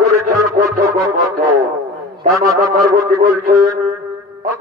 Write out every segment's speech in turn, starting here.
করেছেন কথক কথক। তার মাতা পার্বতী বলছেন, অগ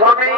স্বামী,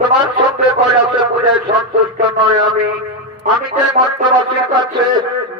তোমার সঙ্গে কয়াসে পূজায় সন্তুষ্ট নয় আমি। আমি চাই মর্তবাসীর কাছে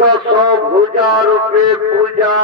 10 ভুজা রূপে পূজা।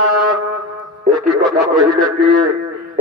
একই কথা কহিলে কি,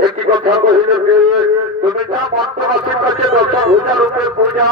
একই কথা কহিলে কি, তুমি যা মর্তবাসীর কাছে 10 ভুজা রূপে পূজা,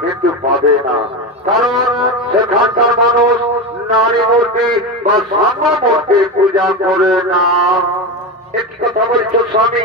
কিন্তু পাবে না। কারণ সেখানকার মানুষ নারী মূর্তি বা সাম্য মূর্তি পূজা করে না। একই কথা বলছো স্বামী,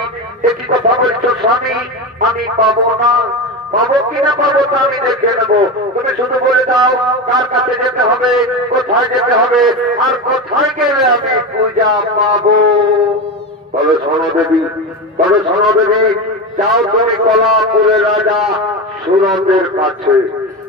একই কথা বলছো স্বামী, আমি পাবো না। পাবো কিনা পাবো তা আমি দেখে নেবো। তুমি শুধু বলে দাও কার কাছে যেতে হবে, কোথায় যেতে হবে, আর কোথায় গেলে আমি পূজা পাবো। বলো শোনো দেবী, বলো শোনো দেবী, যাও তুমি কলাপুরের রাজা সুরতের কাছে।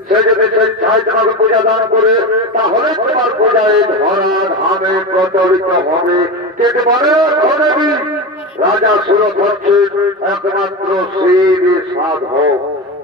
সে যদি স্বেচ্ছায় তোমাকে পূজা দান করে, তাহলে তোমার পূজায় ধরা ধামে প্রচলিত হবে। কিন্তু বলে দেবী, রাজা সুরত হচ্ছে একমাত্র শিব সাধক,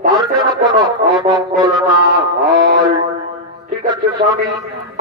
তার যেন কোনো অমঙ্গল না হয়। ঠিক আছে স্বামী,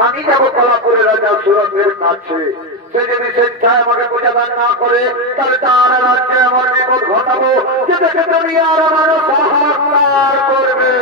আমি যাবো কলাপুরের রাজা সুরতের কাছে। সে যদি স্বেচ্ছায় আমাকে পূজা দান না করে, তাহলে তার রাজ্যে আমার বিপদ ঘটাবো, যেতে তুমি আর আমার সাহায্য করবে।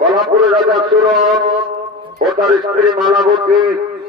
কলাপুরের রাজা সুরত ও তার স্ত্রী মালাবতী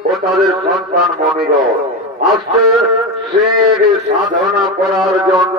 ও তাদের সন্তান মণিগণ আসছে শিব সাধনা করার জন্য।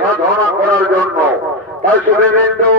সাধনা করার জন্য তাই শুভেন্দু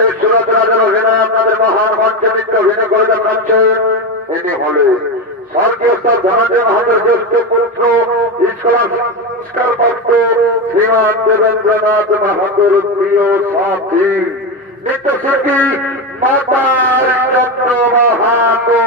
এই সুরত রাজার অভিনয় আপনাদের মহান পঞ্চমিত্র অভিনয় করে দেখাচ্ছেন। এটি হলে স্বর্গীয় ধনঞ্জয় মাহাতোর জ্যেষ্ঠ পুত্র ইস্কারপ্রাপ্ত শ্রীমান দেবেন্দ্রনাথ মাহাতোর প্রিয় সাথী নৃত্যশিল্পী মাতার চন্দ্র মাহাতো।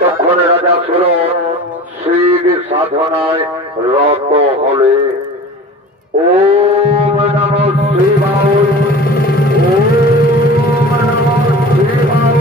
এতক্ষণে রাজা সুরত শিব সাধনায় রত হলে ওম নমঃ শিবায় ওম নমঃ শিবায়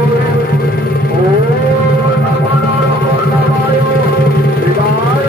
ওম নমঃ নারায়ণায় শিবায়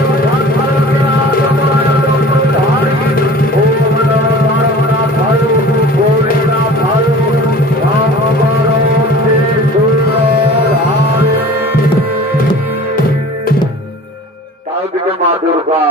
মা দুর্গা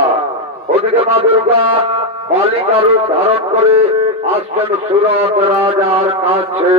ওদিকে মা দুর্গা বালিকার রূপ ধারণ করে আসছেন সুরত রাজার কাছে।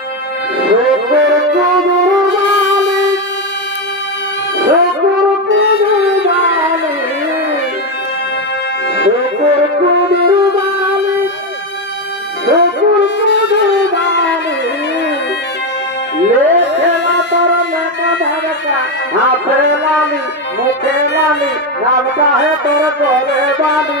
हाथे लाली मुखे लाली नाम चाहे तोर बोले बाली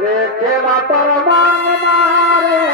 लेके मातर मांग मारे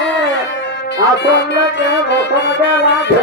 अपन के मौसम के लागे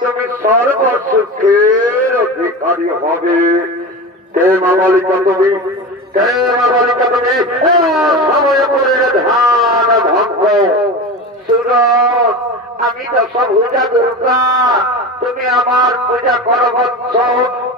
তুমি সর্বসুখের অধিকারী হবে। কে মা বালিকা তুমি, কে মা বালিকা তুমি সময় করে ধ্যান ভঙ্গ সুরত আমি দশভুজা দুর্গা তুমি আমার পূজা করো বৎস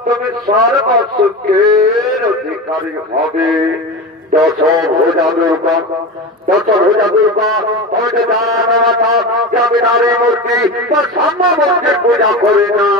তুমি সর্বসুখের অধিকারী হবে। দশভুজা দুর্গা দশভুজা দুর্গা তোমাকে জানা যাবে নারী মূর্তি তার সাম্য মূর্তির পূজা করে না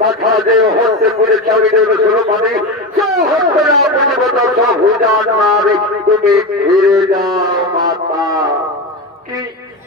তথা যে হস্তে পুজো ছবি দেবে সুরপানি যে হস্তে না পুজো দশভুজা নারী তুমি ফিরে যাও মাতা।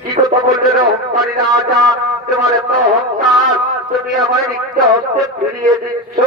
কি কথা বললেন অহংকারী রাজা তোমার এত অহংকার তুমি আমার নিত্য হস্তে ফিরিয়ে দিচ্ছ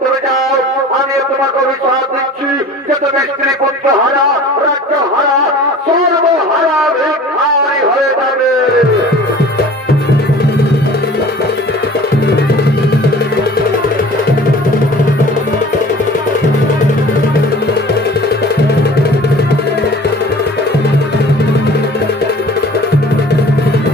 তুমি যাও আমি তোমাকে অভিশাপ দিচ্ছি যে তুমি স্ত্রী পুত্র হারা রাজ্য হারা সর্বহারা ভিখারি হয়ে যাবে।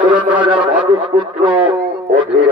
সুরত রাজার ভাদুষপুত্র অধীর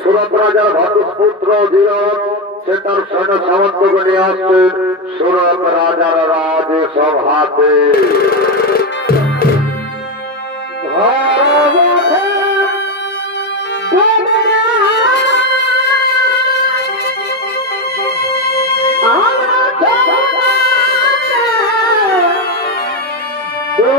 সুরত রাজার ভাদুষপুত্র অধীর সে তার সৈন্য সামন্তকে নিয়ে আসছেন সুরত রাজার রাজসভাতে।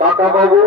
কাকা বাবু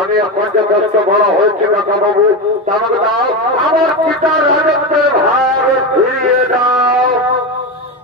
আমি এখন যে কষ্ট বড় হয়েছে কাকা বাবু তামাকে দাও আমার পিতার রাজত্বের ভার ফিরিয়ে দাও।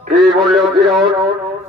কি বললো বিরোধ,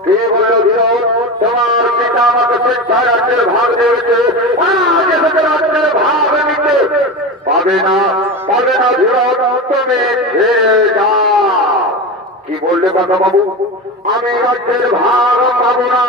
কি বললো বিরোধ, তোমার পিতা আমাকে শিক্ষা রাজ্যের ভাগ দিয়েছে, রাজ্যের ভাগ নিতে পাবে না, পাবে না বিরোধ, তুমি ফিরে যাও। কি বললে কাকা বাবু, আমি রাজ্যের ভাগ পাবো না।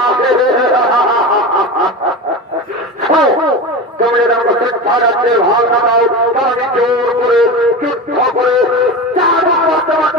তুমি আমাকে শিক্ষা রাজ্যের ভাগ না দাও, আমি জোর করে যুদ্ধ করে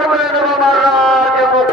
করে নেব আমার রাজমুখ।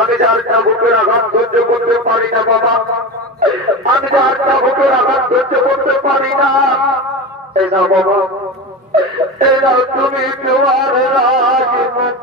আমি যার বুকের আঘাত সহ্য করতে পারি না বাবা, আমি যার বুকের আঘাত সহ্য করতে পারি না। এই না বাবা, এই না তুমি তোমার রাজমুখ।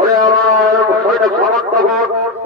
ওরে আমার সৈন্য সমর্থক,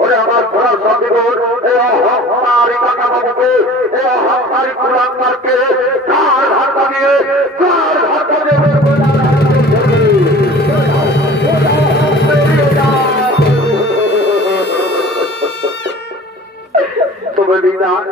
ওরে আমার ঘোড়া সঙ্গীগণ, এই অহংকারী কাকা বাবুকে, এই অহংকারী কুলাঙ্গারকে চার হাতা দিয়ে, চার হাতা দিয়ে তবে বিদায়,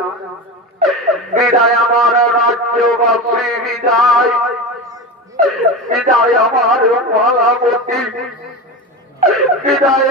বিদায় আমার রাজ্যবাসী, বিদায়, বিদায় আমার মালাবতী, বিদায়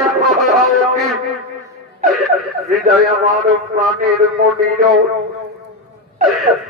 বিদায় আমার প্রাণের মনির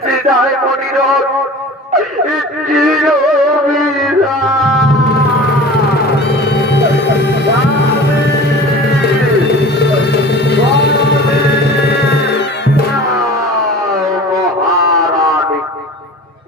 বিদায় মনির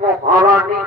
মহারানী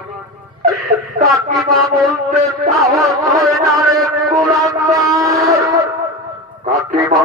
কাকিমা বলতে সাহস হয় না রে কুলাঙ্গার। কাকিমা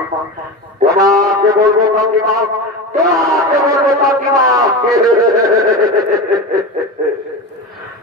তোমাকে বলবো কাকিমা, তোমাকে বলবো কাকিমা।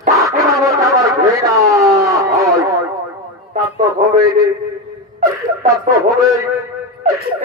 কাকিমা বলতে আমার ঘৃণা হয়। তা তো হবেই, তা তো হবেই।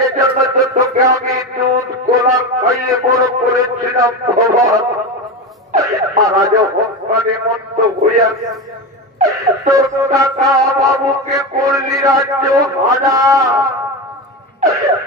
এজন্য তো তোকে আমি দুধ কোলা খাইয়ে বড় করেছিলাম ভগবান। আজ হকানে মন্ত হইয়া তোর কাকা বাবুকে করলি রাজ্য ভাড়া।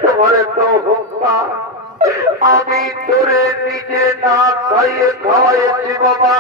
তোমার তো হকা আমি তোরে নিজে না খাইয়ে খাওয়াইছি বাবা।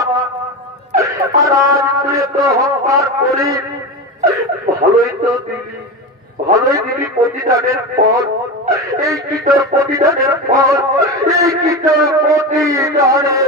আর আজ তুই তো হকার করিস, ভালোই তো দিবি, ভালোই দিবি প্রতিদানের ফল। এই কি তোর প্রতিদানের ফল, এই কি তোর প্রতিদানের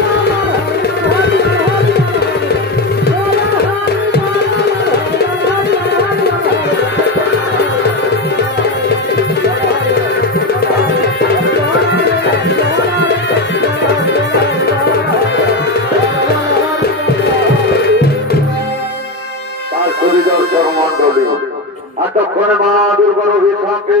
এতক্ষণে মা দুর্গর অভিশাপে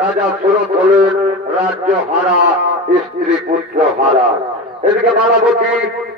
রাজা সুরত হলেন রাজ্য হারা, স্ত্রী পুত্র হারা। এদিকে মালাবতী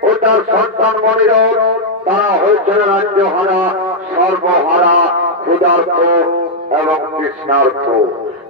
ও তার সন্তান মুসলমানেরা তারা হয়েছে রাজ্য হারা, সর্বহারা, ক্ষুধার্ত এবং তৃষ্ণার্ত।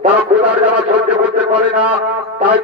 তারা ক্ষুধার জ্বালা সহ্য করতে পারে না, তাই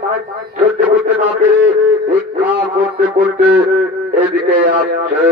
সহ্য করতে না পেরে ভিক্ষা করতে করতে এদিকে আসছে।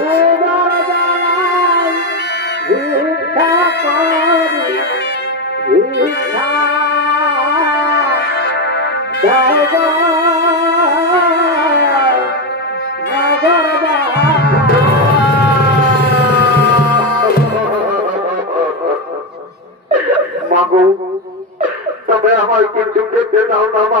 তুমি আমায় কিছু খেতে দাও না মা,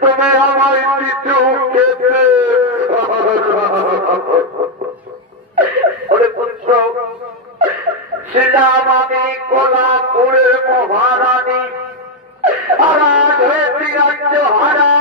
তুমি আমায় কিছু খেতে। ছিলাম আমি কোলাপুরের মহারানী, রাজ্য হারা,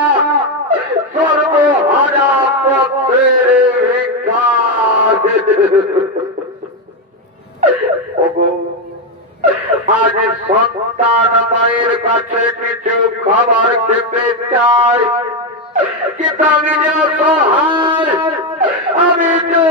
সর্বহারা পথের ভিক্ষা। আজ সন্তান মায়ের কাছে কিছু খাবার খেতে চাই, কিন্তু আমি যে সহায়, আমি যে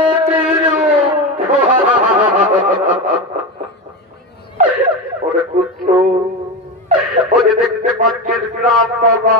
ওরে দেখতে পাচ্ছিস গ্রাম বাবা,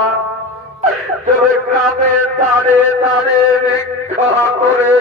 তবে গ্রামে দাঁড়ে দাঁড়ে ভিক্ষা করে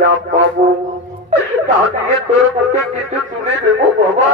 যা বাবু, দাঁড়িয়ে তোর মুখে কিছু তুলে দেবো বাবা,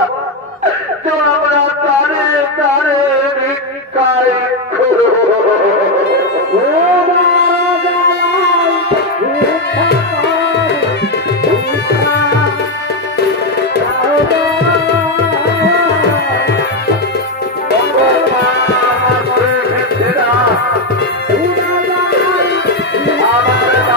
তো আমরা দাঁড়ে দাঁড়ে ভিক্ষাই করো।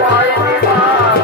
Why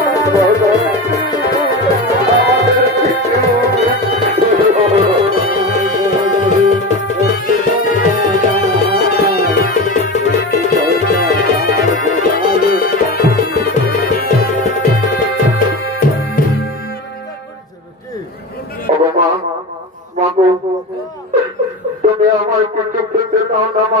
না মা,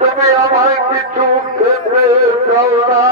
তুমি আমায় কিছু খেতে দাও না।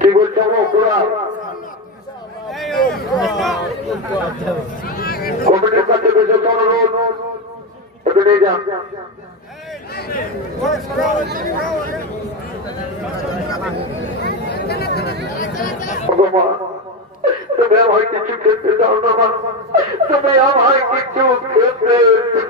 কি বলছো ওরা? কমিটির কাছে বিশেষ অনুরোধ, একটু নিয়ে যান। তুমি আমায় কিছু খেতে দাও না মা, তুমি আমায় কিছু খেতে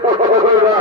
দাও না।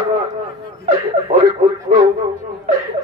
অরে পুত্র,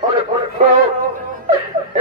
অরে পুত্র,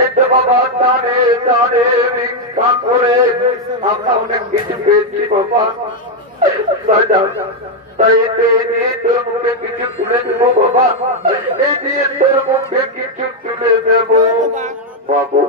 এটা বাবা দানে দানে ভিক্ষা করে আমরা অনেক কিছু পেয়েছি বাবা। তাই দিয়ে তোর মুখে কিছু তুলে দেবো বাবা, এই দিয়ে তোর মুখে কিছু তুলে দেবো বাবু।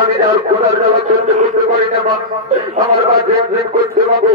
আমি আর খোলার জ্বালা সহ্য করতে পারি না মা, আমার মা ঝিম করছে বাবু,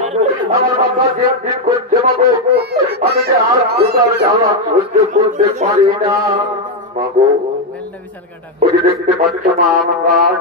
আমার বাবা ঝিম করছে বাবু, আমি যে আর খোলার জ্বালা সহ্য করতে পারি না বাবু। ওই যে দেখতে পাচ্ছ মা আম গাছ,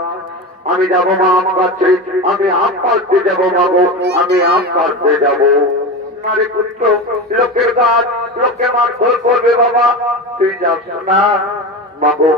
আমি যাবো মা আম গাছে, আমি আম পাড়তে যাবো বাবু, আমি আম পাড়তে যাবো। আরে পুত্র, লোকের গাছ লোকের মার ঘর করবে বাবা, তুই যাস না বাবু।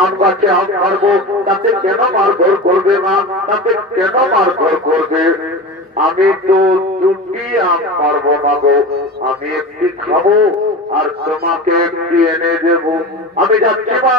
আম গাছে আম পারবো, তাতে কেন মার ঘর করবে মা, তাতে কেন মার ঘর করবে? আমি তো দুটি আম পারবো বাবু, আমি একটি খাবো আর তোমাকে একটি এনে দেবো। আমি যাচ্ছি মা,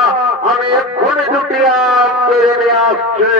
আমি এক্ষুনি দুটি আম পেরে নিয়ে আসছি।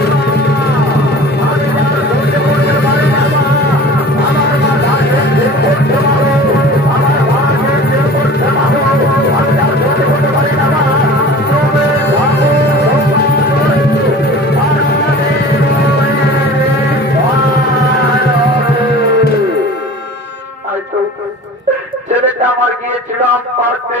ছেলেটা আমার গিয়েছিলাম পারতে,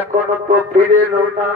এখনো তো ফিরে এলো না।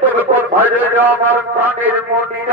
তবে কোথায় রইল আমার প্রাণের মনির?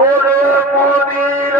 ওরে মনির,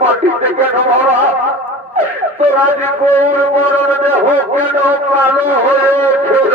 মাটিতে কেন মরা? তোরা যে কোন মরণ দেহ কেন কালো হয়েছিল?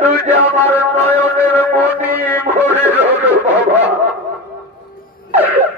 তুই যে আমার নয়নের মনি ভরিল বাবা,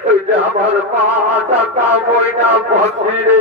তুই যে আমার মা টাকা বইনা ভদ্রে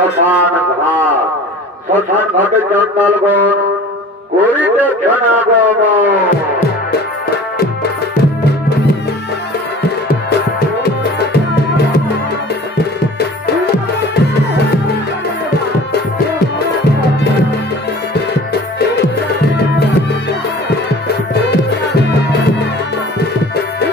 শ্মশান ঘাট, শ্মশান ঘাটে চন্ডালগণ করিতে সমাগম।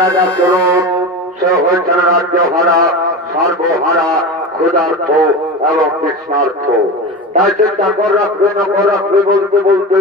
রাজা চরণ সে হয়েছেন রাজ্য হারা, সর্বহারা, ক্ষুধার্থ এবং তৃষ্ণার্থ। তাই সে চাকর রাখবে নকর রাখবে বলতে বলতে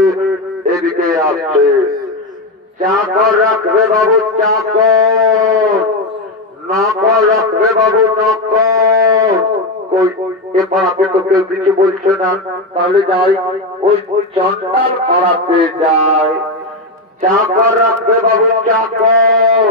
এদিকে আসছে। চাকর রাখবে বাবু চাকর, নকর রাখবে বাবু নকর। এ পাড়াতে তো কেউ কিছু বলছে না, তাহলে যাই ওই চন্ডাল পাড়াতে যায়। চাকর রাখবে বাবু চাকর,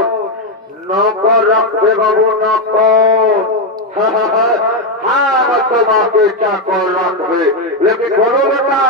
নকর রাখবে বাবু নকর। हाँ তোমাকে চাকর রাখবে, लेकिन बोलो बेटा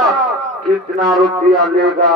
कितना रुपया लेगा?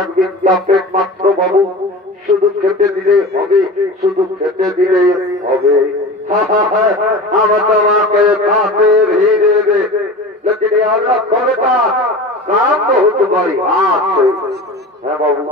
একদিন পেট মাত্র বাবু, শুধু খেতে দিলে হবে, শুধু খেতে দিলে হবে। আমার তোমাকে খাতে भी देवे, लेकिन याद रखो बेटा काम बहुत बड़ी हाथ है। হ্যাঁ বাবু,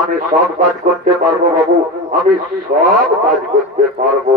আমি সব কাজ করতে পারবো বাবু, আমি সব কাজ করতে পারবো।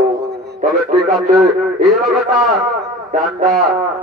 তবে ঠিক আছে এলো বেটা ডান্ডা,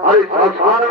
আমি শ্মশান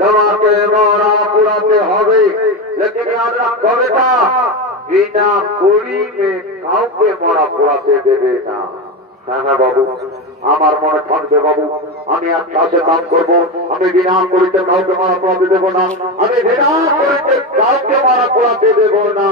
তোমাকে মরা পুরাতে হবে। लेकिन याद रखो बेटा बिना कुड़ी में কাউকে মরা পুরাতে দেবে না। হ্যাঁ হ্যাঁ বাবু, আমার মনে থাকবে বাবু, আমি এক কাছে কাজ করবো, আমি বিনা করিতে কাউকে মারা পোড়াতে দেবো না, আমি বিনা করিতে কাউকে মারা পোড়াতে দেবো না।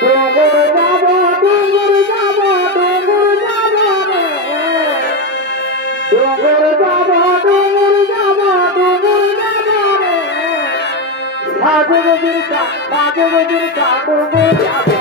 ডোঙ্গর যাবো ডোঙ্গর যাবো ডোঙ্গর যাবো ডোঙ্গর যাবো ডোঙ্গর যাবো ডোঙ্গর যাবো সাগর বিরকা ডোঙ্গর যাবো।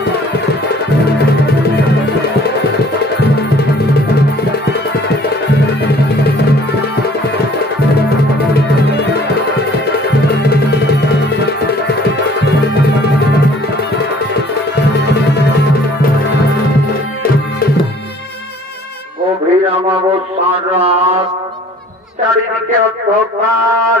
চারিদিকে অন্ধকার,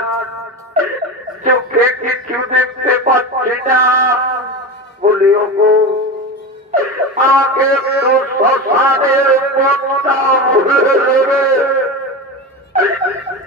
চোখে কিছু দেখতে পাচ্ছি না। বলি ওগো আমাকে একটু শ্মশানের পথটা ভুলে দেবে।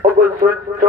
ওগো সত্য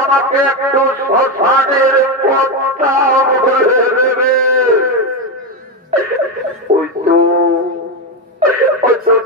আমাকে একটু শ্মশানের পথটা ভুলে দেবে। ওই তো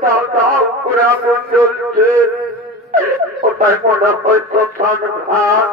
দাও দাও করে আগুন জ্বলছে, ওটাই মনে হয় শ্মশান ঘাট।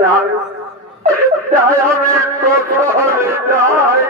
যাই আমি শ্মশানে যাই,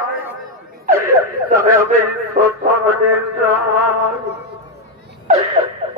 যাই আমি শ্মশানে যাই।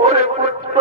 ওরে পুত্র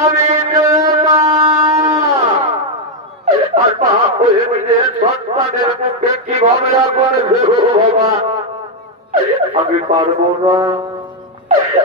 আমি আর মা হয়ে নিজের সন্তানের মুখে কিভাবে আগুন দেব বাবা? আমি পারবো না,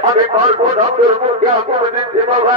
আমি পারবো না তোর মুখে আগুন দিতে বাবা।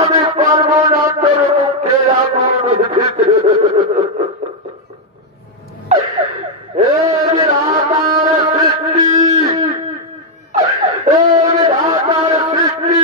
আমি পারবো না তোর মুখে আগুন দিতে। হে বিধাতার সৃষ্টি, হে বিধাতার সৃষ্টি,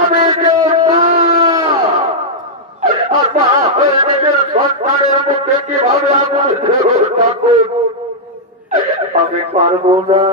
আমি যে আর মা হয়ে নিজের সন্তানের মুখে কিভাবে আগুন থাকুন, আমি পারবো না,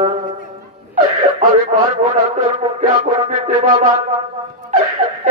আমি পারবো না তোর মুখে আগুন দিতে বাবা।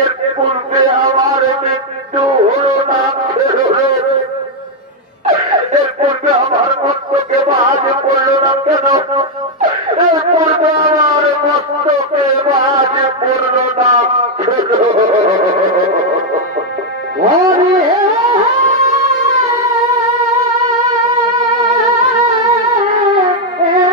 এর পূর্বে আমার মৃত্যু হলো না, এর পূর্বে আমার মস্তকে বাজে পড়ল না কেন, এর পূর্বে আমার মস্তকে বাজে পড়ল না কেন?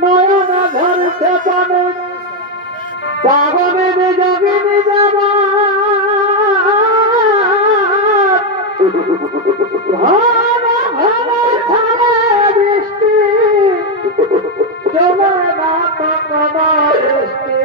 নয়ন ধরছে পানে পাগনে জগিনে যাব ঘন ঘন ছাড়ে বৃষ্টি জমে না তো কোনো বৃষ্টি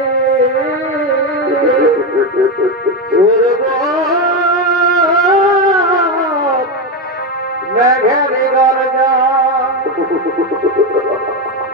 মেঘের গর্জা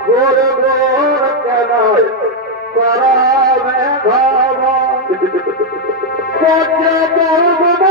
গোর গোর কেন করাবে ভাবা পদ্মে পর্বত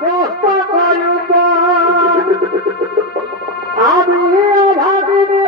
বস্তা পায়ুপ আমি ভাবিনি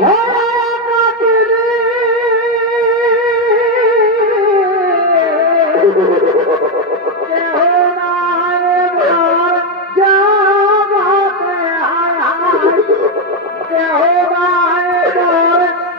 হেরা কাটিনি কেহ নাই জাগাতে হায় হায় কেহ নাই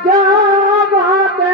জাগাতে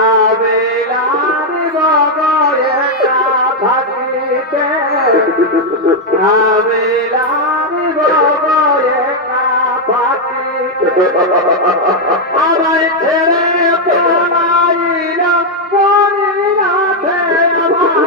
আমি লারি বগরে থাকিতে আমি লারি বগরে থাকিতে আমার ছেড়ে পড়াইলা পরিনাথে আমার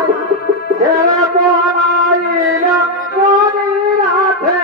ছেড়ে পড়াইলা পরিনাথে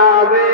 আমি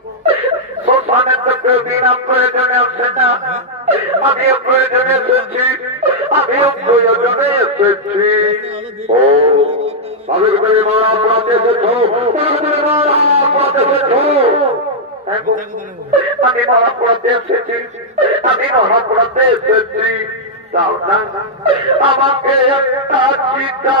আমাকে একটা চিতা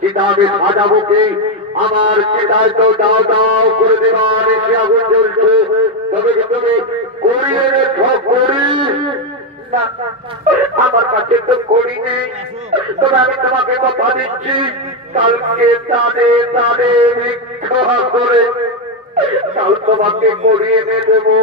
চিতাকে সাজাবো কি? আমার চিতায় তো দাও দাও করে দেওয়ার এসে আগুন জ্বলছে, তবে তুমি করিয়ে রেখো করি। আমার কাছে তো করি নেই, তবে আমি তোমাকে কথা দিচ্ছি কালকে তাদের তাদের মিথ্যা করে কাল তোমাকে করিয়ে এনে দেবো।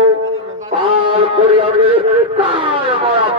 পার করে আমি তার মারা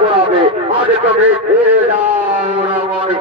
আজ তুমি ফিরে যাও রমণী।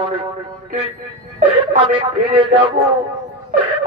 আমি ফিরে যাব,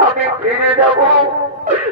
আমি ফিরে যাব,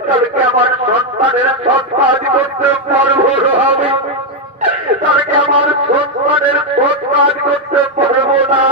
তাদেরকে আমার সন্তানের সৎকাজ করতে পারবো না, আমি তাদেরকে আমার সন্তানের সৎকাজ করতে পারবো না।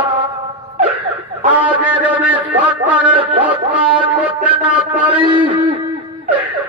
আগে যদি সন্তানের সৎকাজ করতে না পারি,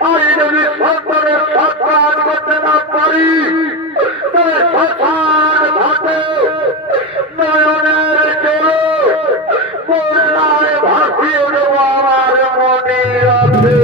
আগে যদি সন্তানের সৎকাজ করতে না পারি, তবে শ্মশান ঘাটে নয়নের জলে বন্যায় ভাসিয়ে দেব আমার মনে আছে।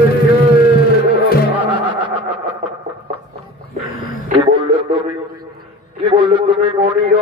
কি বললে তুমি, কি বললে তুমি মনির,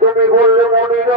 তুমি বললে মনির,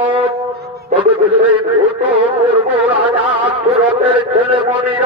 তবে সেই ভূত পূর্ব রাজা সুরতের ছেলে মনির,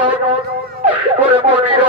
করে মনির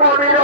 মনির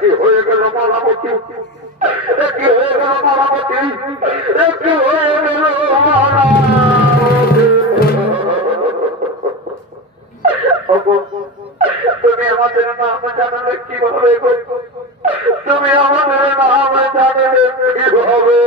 কি হয়ে গেল মালাবতী, কি হয়ে গেল মালাবতী, কি হয়ে গেল তুমি আমাদের নাম জানালে কিভাবে, তুমি আমাদের নাম জানালে কিভাবে?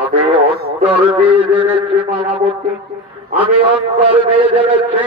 আমি অন্তর দিয়ে জেনেছি মালাবতী, আমি অন্তর দিয়ে জেনেছি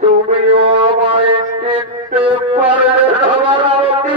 তুমিও আমায় চিনতে পারবে না মালাবতী।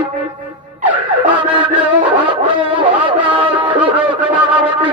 আমি যে হত ভাগা সুরত মালাবতী,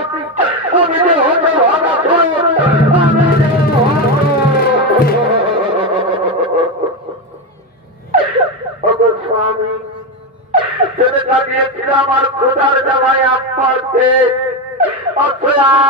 আমি যে হত ভাগা সুরত, আমি যে স্বামী ছেলে কাটিয়েছিলাম আর খোদার জামাই আব্বাকে,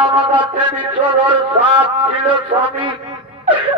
আমার কাছে বিশ্বর সাপ ছিল স্বামী,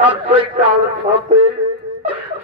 আর সেইটার সাথে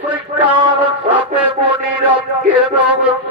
সেইটার সাথে মনিরকে ধ্বংস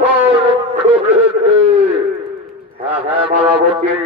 করেছে। হ্যাঁ হ্যাঁ মালাবতী,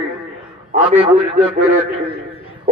আমি বুঝতে পেরেছি,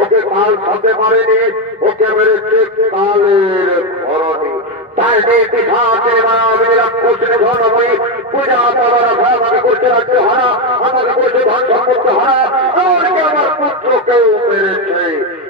ওকে কাল সাথে পারেনি, ওকে মেরেছে কালের ধরণী। তাই পিঠাতে মায়াবী রাক্ষসের ধর্মই পূজা করার আমাকে করতে রাখতে হারা, আমাকে করতে ধন সম্পত্তি হারা, আমাকে আমার পুত্রকেও মেরেছে,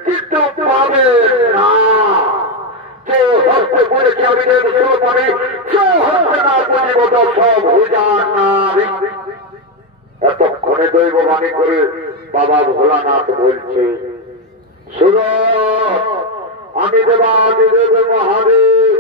কিন্তু পাবে না। যে হস্তে পড়েছে আমি শুরু করি, সে হস্তে না পুজিব তো সব ভুজা নারী। এতক্ষণে দৈববাণী করে বাবা ভোলানাথ বলছে, সুরত আমি দেবাদিদেব মহাদেব,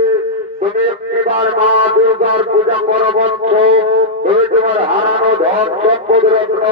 তুমি একটিবার মা দুর্গার পূজা করো বৎস, তুমি তোমার হারানো ধন সম্পদ রত্ন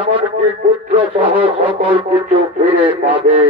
এমনকি পুত্র সহ সকল কিছু ফিরে পাবে।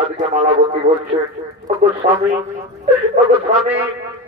আজকে মালাবতী বলছে, স্বামী, স্বামী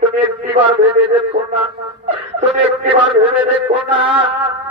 তুমি একটিবার ভেবে দেখো না, তুমি একটিবার ভেবে দেখো না,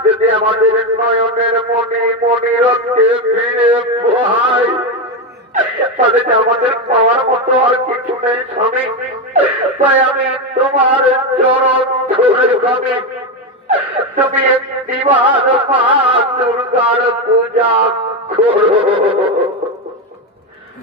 যদি আমাদের নয়নের মনি মনিরকে ফিরে পাই, তাদেরকে আমাদের পাওয়ার মতো আর কিছু নেই স্বামী। তাই আমি তোমার চরণ ধরে স্বামী, তুমি একটিবার মা দুর্গার পূজা করো।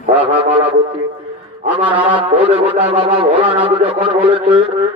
হ্যাঁ হ্যাঁ মালাবতী, আমার আরাধ্য দেবতা বাবা ভোলানাথ যখন বলেছে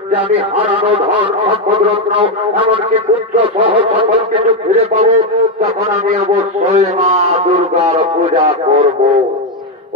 যে আমি হারানো ধন সম্পদ রত্ন এমনকি পুত্র সহ সকল কিছু ফিরে পাবো, তখন আমি অবশ্যই মা দুর্গার পূজা করব।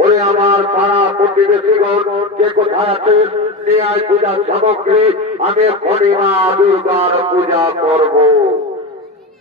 ওরে আমার পাড়া প্রতিবেশীগণ যে কোথায় আছে নিয়ে আয় পূজার সামগ্রী, আমি এখনই মা দুর্গার পূজা করব।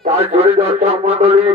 তার জন্য দর্শক মন্ডলী,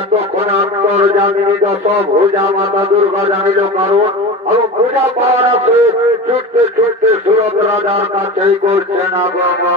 এতক্ষণ অন্তর জানিনি দশ ভুজা মাতা দুর্গা জানিল কারণ, এবং পূজা পাওয়ার আছে ছুটতে ছুটতে সুরত রাজার কাছেই করছে না বাবা।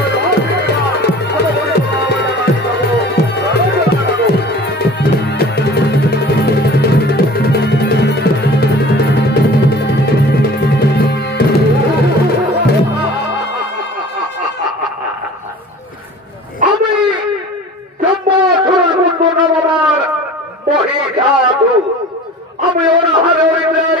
আমি অনাহারে হইলাই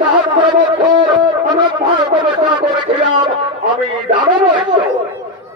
৭০ বছর আমরা ভারত ব্যবসা করেছিলাম। আমি দাদা বয়স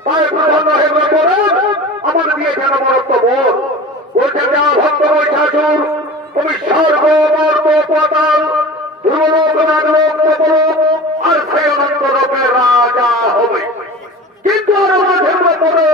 তাই প্রধান হেমে করে আমার দিয়েছেন মরত্ব বোধ বলছে যা ভক্ত বৈশাসুর তুমি স্বর্গ মর্ত পাতাল ধ্রুবলোক নাগলোক তপলোক আর সেই অনন্ত রূপে রাজা হবে। কিন্তু আর আমার হেমে করে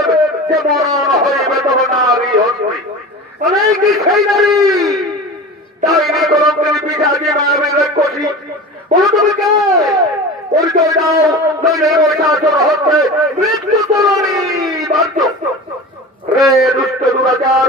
যে মরণ হইবে তবে নারী হইবে মানে কি সেই নারী ডাইনি কলঙ্কের পিছাচি মায়াবের রাক্ষসী বলো তুমি কে পরিচয় দাও নইলে বৈশাসন হচ্ছে মৃত্যু তরণী বাধ্য রে দুষ্ট দুরাচার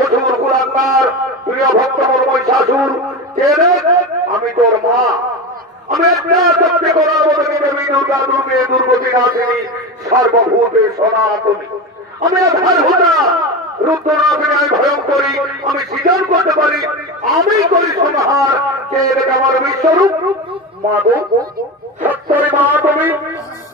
অসুর কুলাঙ্গার প্রিয় ভক্ত মর্ময় শাশুর কে রে আমি তোর মা আমি একটা সত্যি করার মতো দেবী দুর্গা দুর্গে দুর্গতি নাথিনী সর্বভূতে সনাতনী আমি আধার হোতা রুদ্রনাথিনী আমি ভয়ঙ্করী আমি সৃজন করতে পারি আমি করি সংহার কে রেখে আমার বিশ্বরূপ মা গো সত্যই মা তুমি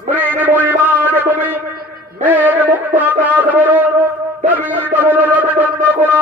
মৃণময়ী মা যে তুমি মেঘ মুক্ত আকাশ বড় দেবী তবল রথচন্দ্র কোনা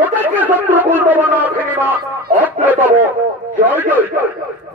ওটাকে শত্রুকুল নাথিনী মা অগ্রতম জয় জয়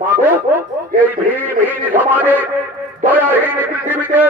মা গো এই ভীমহীন সমাজে দয়াহীন পৃথিবীতে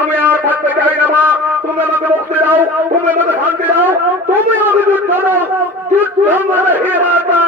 আমি আর থাকতে চাই না মা তুমি আমাকে মুক্তি দাও তুমি আমাকে শান্তি দাও তুমি আমাকে যুদ্ধ দাও যুদ্ধ আমার হে মাতা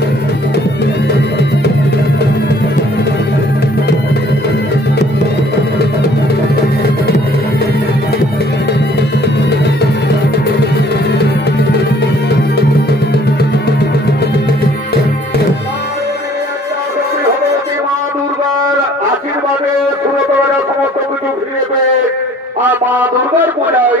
মা দুর্গার পূজায়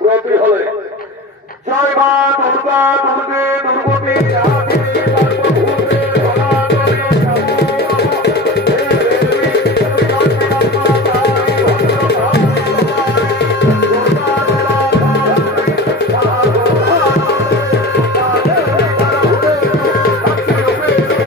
ব্রতী হলে জয় মা দুর্গা দুর্গে দুর্গতি